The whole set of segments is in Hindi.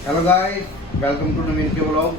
हेलो गाइस, वेलकम टू नवीन के ब्लॉग।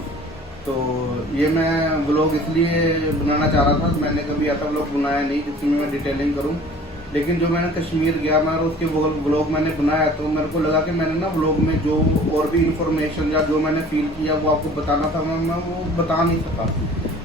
तो ये मैं ब्लॉग इसलिए बनाना चाह रहा था, मैंने कभी ऐसा ब्लॉग बनाया नहीं जिसमें मैं डिटेलिंग करूं। लेकिन जो मैंने कश्मीर गया मैं और उसके ब्लॉग मैंने बनाया तो मेरे को लगा कि मैंने ना ब्लॉग में जो और भी इंफॉर्मेशन या जो मैंने फील किया वो आपको बताना था, मैं वो बता नहीं सका।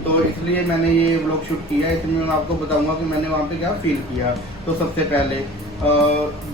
तो इसलिए मैंने ये ब्लॉग शूट किया। इसमें मैं आपको बताऊंगा कि मैंने वहाँ पे क्या फील किया। तो सबसे पहले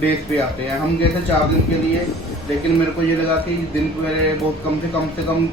डेज पे आते हैं। हम गए थे 4 दिन के लिए, लेकिन मेरे को ये लगा कि दिन मेरे बहुत कम से कम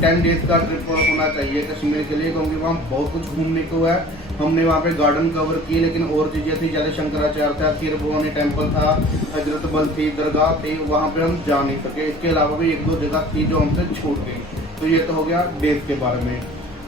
10 डेज का ट्रिप होना चाहिए कश्मीर के लिए, क्योंकि वहाँ बहुत कुछ घूमने को है। हमने वहाँ पे गार्डन कवर किए, लेकिन और चीज़ें थी, जैसे शंकराचार्य था, खीर भवानी टेम्पल था, हजरत बल थी, दरगाह थी, वहाँ पे हम जा नहीं सके। इसके अलावा भी 1-2 जगह थी जो हमसे छूट गई। तो ये तो हो गया डेज के बारे में।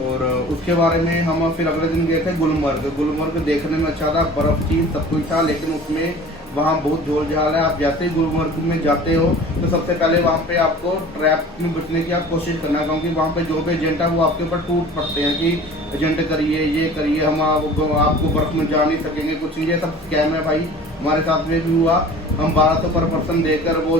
और उसके बारे में हम फिर अगले दिन गए थे गुलमर्ग। गुलमर्ग देखने में अच्छा था, बर्फ़ थी, सब कुछ था, लेकिन उसमें वहाँ बहुत झोल झाल है। आप जैसे ही गुलमर्ग में जाते हो तो सबसे पहले वहाँ पे आपको ट्रैप में बचने की आप कोशिश करना, क्योंकि वहाँ पे जो भी एजेंट है वो आपके ऊपर टूट पड़ते हैं कि एजेंट करिए, ये करिए, हम आपको बर्फ़ में जा नहीं सकेंगे, कुछ ये सब स्कैम है भाई। हमारे साथ में भी हुआ। हम 1200 पर पर्सन देकर वो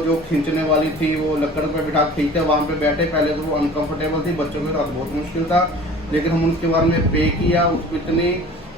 जो खींचने वाली थी वो लकड़ पर बिठा खींचते, वहाँ पे बैठे। पहले तो वो अनकंफर्टेबल थी, बच्चों के साथ बहुत मुश्किल था, लेकिन हम उसके बारे में पे किया। उस इतनी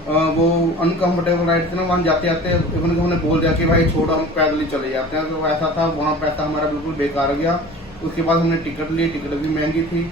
वो अनकंफर्टेबल राइड थी ना, वहाँ जाते आते इवन हमने बोल दिया कि भाई छोड़ो, हम पैदल ही चले जाते हैं। तो ऐसा था, वहाँ पैसा हमारा बिल्कुल बेकार गया। उसके बाद हमने टिकट ली, टिकट भी महंगी थी।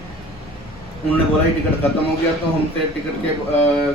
उन्होंने बोला कि टिकट खत्म हो गया, तो हमसे टिकट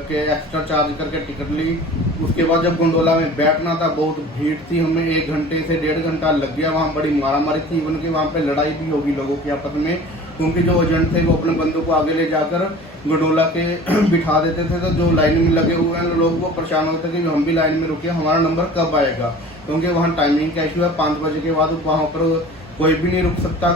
के एक्स्ट्रा चार्ज करके टिकट ली। उसके बाद जब गोंडोला में बैठना था, बहुत भीड़ थी, हमें 1 घंटे से 1.5 घंटा लग गया। वहाँ बड़ी मारामारी थी, इवन कि वहाँ पे लड़ाई भी होगी लोगों की आपस में, क्योंकि जो एजेंट थे वो अपने बंदों को आगे ले जाकर गोंडोला के बिठा देते थे। तो जो लाइन में लगे हुए हैं लोग वो परेशान होते थे कि हम भी लाइन में रुके, हमारा नंबर कब आएगा, क्योंकि वहाँ टाइमिंग का इशू है। 5 बजे के बाद वहाँ पर कोई भी नहीं रुक सकता,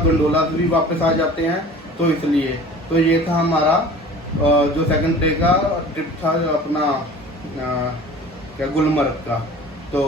गोंडोला से भी वापस आ जाते हैं। तो इसलिए तो ये था हमारा जो सेकंड डे का ट्रिप था अपना क्या गुलमर्ग का। तो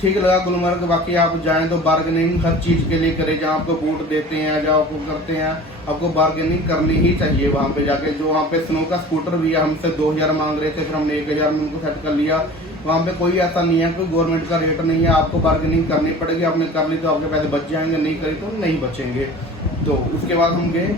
ठीक लगा गुलमर्ग। बाकी आप जाएं तो बार्गेनिंग हर चीज़ के लिए करें, जहाँ आपको बूट देते हैं, जहाँ आपको करते हैं, आपको बार्गेनिंग करनी ही चाहिए वहाँ पे जाके। जो वहाँ पे स्नो का स्कूटर भी है, हमसे 2000 मांग रहे थे, फिर हमने 1000 में उनको सेट कर लिया। वहाँ पे कोई ऐसा नहीं है कि गवर्नमेंट का रेट नहीं है, आपको बार्गेनिंग करनी पड़ेगी। आपने कर ली तो आपके पैसे बच जाएंगे, नहीं करी तो नहीं बचेंगे। तो उसके बाद हम गए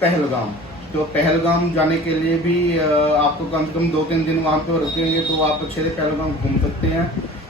पहलगाम। तो पहलगाम जाने के लिए भी आपको कम से कम 2-3 दिन वहाँ पे रुकेंगे तो आप अच्छे से पहलगाम घूम सकते हैं।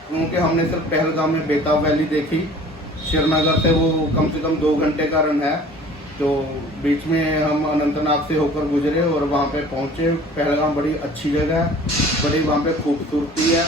क्योंकि हमने सिर्फ पहलगाम में बेताब वैली देखी। श्रीनगर से वो कम से कम 2 घंटे का रन है। तो बीच में हम अनंतनाग से होकर गुजरे और वहाँ पे पहुँचे। पहलगाम बड़ी अच्छी जगह है, बड़ी वहाँ पे खूबसूरती है,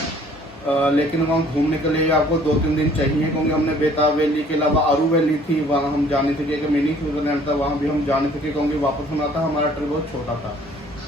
लेकिन वहाँ घूमने के लिए आपको 2-3 दिन चाहिए, क्योंकि हमने बेताब वैली के अलावा आरू वैली थी, वहाँ हम जा नहीं सके। एक मिनी स्विट्जरलैंड था, वहाँ भी हम जा नहीं सके, क्योंकि वापस होना था, हमारा ट्रिप बहुत छोटा था।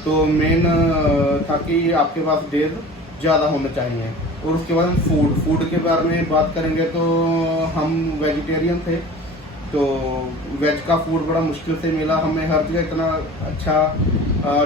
तो मेन था कि आपके पास डेज ज़्यादा होना चाहिए। और उसके बाद हम फूड के बारे में बात करेंगे तो हम वेजिटेरियन थे, तो वेज का फूड बड़ा मुश्किल से मिला हमें। हर जगह इतना अच्छा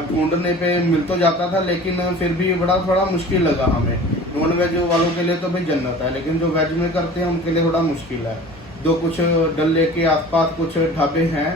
ढूंढने पे मिल तो जाता था, लेकिन फिर भी थोड़ा मुश्किल लगा हमें। नॉन वेज वालों के लिए तो भाई जन्नत है, लेकिन जो वेज में करते हैं उनके लिए थोड़ा मुश्किल है। कुछ डल लेक के आसपास कुछ ढाबे हैं,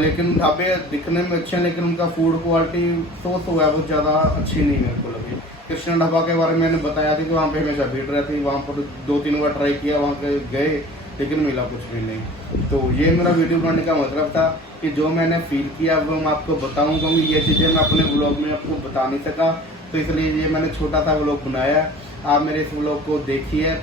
लेकिन ढाबे दिखने में अच्छे हैं, लेकिन उनका फूड क्वालिटी तो है वो ज़्यादा अच्छी नहीं मेरे को लगी। कृष्णा ढाबा के बारे में मैंने बताया थी कि वहाँ पे हमेशा भीड़ रहती, वहाँ पर 2-3 बार ट्राई किया, वहाँ पे गए, लेकिन मिला कुछ भी नहीं। तो ये मेरा वीडियो बनाने का मतलब था कि जो मैंने फील किया वो मैं आपको बताऊँ, क्योंकि ये चीज़ें मैं अपने ब्लॉग में आपको बता नहीं सका। तो इसलिए ये मैंने छोटा सा व्लॉग बनाया है। आप मेरे इस व्लॉग को देखिए,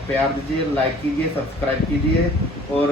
प्यार दीजिए, लाइक कीजिए, सब्सक्राइब कीजिए और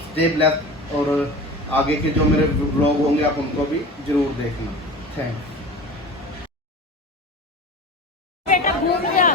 स्टे ब्लेस्ड। और आगे के जो मेरे व्लॉग होंगे आप उनको भी जरूर देखना। थैंक बेटा भूल जा।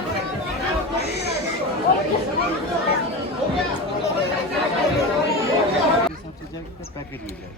पैकेट मिल जाए।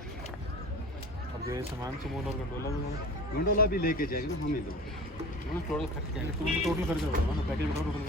अब ये सामान समून और गंडोला भी लेके जाएंगे ना हम ही लोग। टोटल खर्च जाएगा, टोटल खर्च होगा ना, पैकेज बताओ टोटल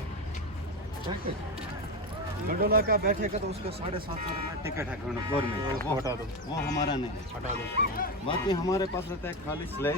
गंडोला का बैठेगा तो उसका 750 रुपये टिकट है गवर्नमेंट, वो हटा दो, वो हमारा नहीं है। हटा दो उसको। बाकी हमारे पास रहता है खाली स्लेज,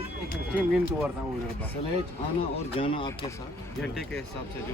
टीम गिन तो वार्ता हो जाएगा। स्लेज आना और जाना आपके साथ घंटे के हिसाब से जो